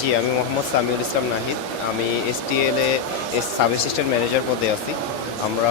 জি, আমি মোহাম্মদ সামিউল ইসলাম নাহিদ। আমি এসটিএল-এ sub assistant manager পদে আছি। আমরা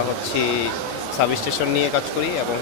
সাবস্টেশন নিয়ে কাজ করি এবং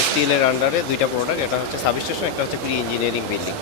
এসটিএল-এর আন্ডারে ২ টা প্রোডাক্ট। একটা হচ্ছে সাবস্টেশন, একটা হচ্ছে প্রি ইঞ্জিনিয়ারিং বিল্ডিং।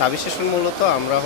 সাবস্টেশন মূলত আমরা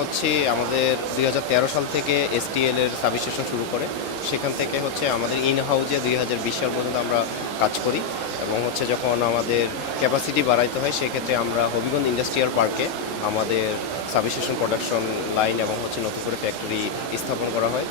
আমাদের ২০১৩ সাল থেকে এসটিএল-এর সাবস্টেশন শুরু করে। সেখান থেকে আমাদের ইন হাউজে ২০২০ সাল পর্যন্ত আমরা কাজ করি এবং যখন আমাদের ক্যাপাসিটি বাড়াইতে হয় সেক্ষেত্রে আমরা হবিগঞ্জ ইন্ডাস্ট্রিয়াল পার্কে আমাদের সাবস্টেশন প্রোডাকশন লাইন এবং নতুন করে ফ্যাক্টরি স্থাপন করা হয়।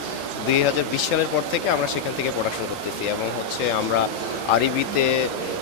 ২০২০ সালের পর থেকে আমরা সেখান থেকে প্রোডাকশন করতেছি এবং আমরা আরইবিতে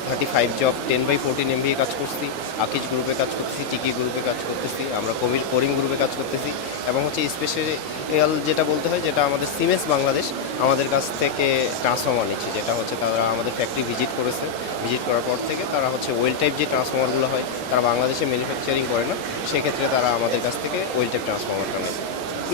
35 জব 10/14 এমভিএ কাজ করছি, আকিজ গ্রুপে কাজ করতেছি, টিকি গ্রুপে কাজ করতেছি, আমরা করিম গ্রুপে কাজ করতেছি এবং স্পেশাল যেটা বলতে হয় যেটা আমাদের সিমেন্স বাংলাদেশ আমাদের কাছ থেকে ট্রান্সফর্মার নিচ্ছে, যেটা তারা আমাদের ফ্যাক্টরি ভিজিট করার পর থেকে তারা ওয়েল টাইপ যে ট্রান্সফর্মারগুলো হয় তারা বাংলাদেশে ম্যানুফ্যাকচারিং করে না, সেক্ষেত্রে তারা আমাদের কাছ থেকে ওয়েল টাইপ ট্রান্সফর্মারটা নেয়।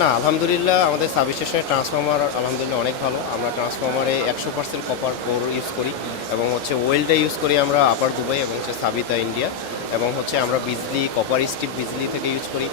না, আলহামদুলিল্লাহ আমাদের সাবস্টেশনের ট্রান্সফর্মার আলহামদুলিল্লাহ অনেক ভালো। আমরা ট্রান্সফর্মারে 100% কপার কোর ইউজ করি এবং ওয়েলটা ইউজ করি আমরা আপার দুবাই এবং সাবিতা ইন্ডিয়া এবং আমরা বিজলি কপার স্টিপ বিজলি থেকে ইউজ করি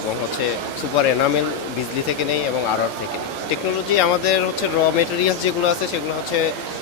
এবং সুপার এনামেল বিজলি থেকে নেই এবং আর থেকে। টেকনোলজি আমাদের র মেটেরিয়ালস যেগুলো আছে সেগুলো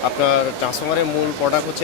আপনার ট্রান্সফর্মারের মূল প্রোডাক্ট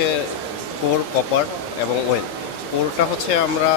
কোর, কপার এবং ওয়েল। কোরটা আমরা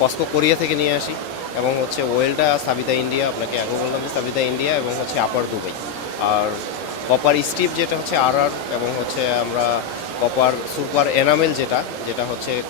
পস্কো কোরিয়া থেকে নিয়ে আসি এবং ওয়েলটা সাবিতা ইন্ডিয়া, আপনাকে আগে বললাম যে সাবিতা ইন্ডিয়া এবং আপার দুবাই। আর কপার স্টিপ যেটা আর এবং আমরা কপার সুপার এনামেল যেটা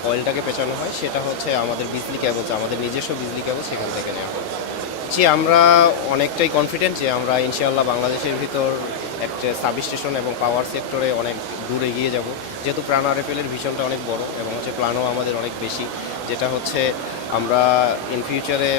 কয়েলটাকে পেঁচানো হয় সেটা আমাদের বিজলি কেবলস, আমাদের নিজস্ব বিজলি কেবল সেখান থেকে নেওয়া হয়। জি, আমরা অনেকটাই কনফিডেন্ট যে আমরা ইনশাআল্লাহ বাংলাদেশের ভিতর একটা সাবস্টেশন এবং পাওয়ার সেক্টরে অনেক দূর এগিয়ে যাব, যেহেতু প্রাণ আরএফএল-এর ভিশনটা অনেক বড় এবং প্ল্যানও আমাদের অনেক বেশি, যেটা আমরা ইন ফিউচারে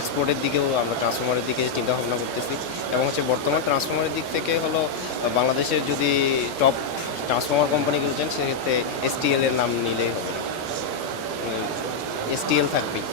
এক্সপোর্টের দিকেও আমরা ট্রান্সফর্মারের দিকে চিন্তা ভাবনা করতেছি এবং বর্তমান ট্রান্সফর্মারের দিক থেকে বাংলাদেশের যদি টপ ট্রান্সফর্মার কোম্পানিগুলো চান সেক্ষেত্রে এসটিএল-এর নাম নিলে এসটিএল থাকবেই।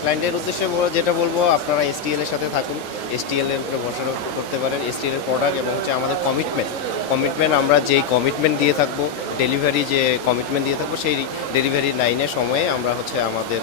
ক্লায়েন্টের উদ্দেশ্যে যেটা বলবো, আপনারা এসটিএল-এর সাথে থাকুন, এসটিএল-এর উপরে ভরসা করতে পারেন। এসটিএল-এর প্রোডাক্ট এবং আমাদের কমিটমেন্ট আমরা যেই কমিটমেন্ট দিয়ে থাকবো, ডেলিভারি যে কমিটমেন্ট দিয়ে থাকবো সেই ডেলিভারি লাইনের সময়ে আমরা আমাদের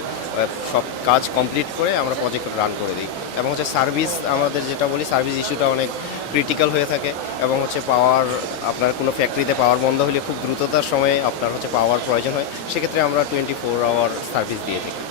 সব কাজ কমপ্লিট করে আমরা প্রজেক্ট রান করে দিই এবং সার্ভিস আমাদের যেটা বলি সার্ভিস ইস্যুটা অনেক ক্রিটিক্যাল হয়ে থাকে এবং পাওয়ার আপনার কোনো ফ্যাক্টরিতে পাওয়ার বন্ধ হলে খুব দ্রুততার সময়ে আপনার পাওয়ার প্রয়োজন হয়, সেক্ষেত্রে আমরা 24 আওয়ার সার্ভিস দিয়ে থাকি।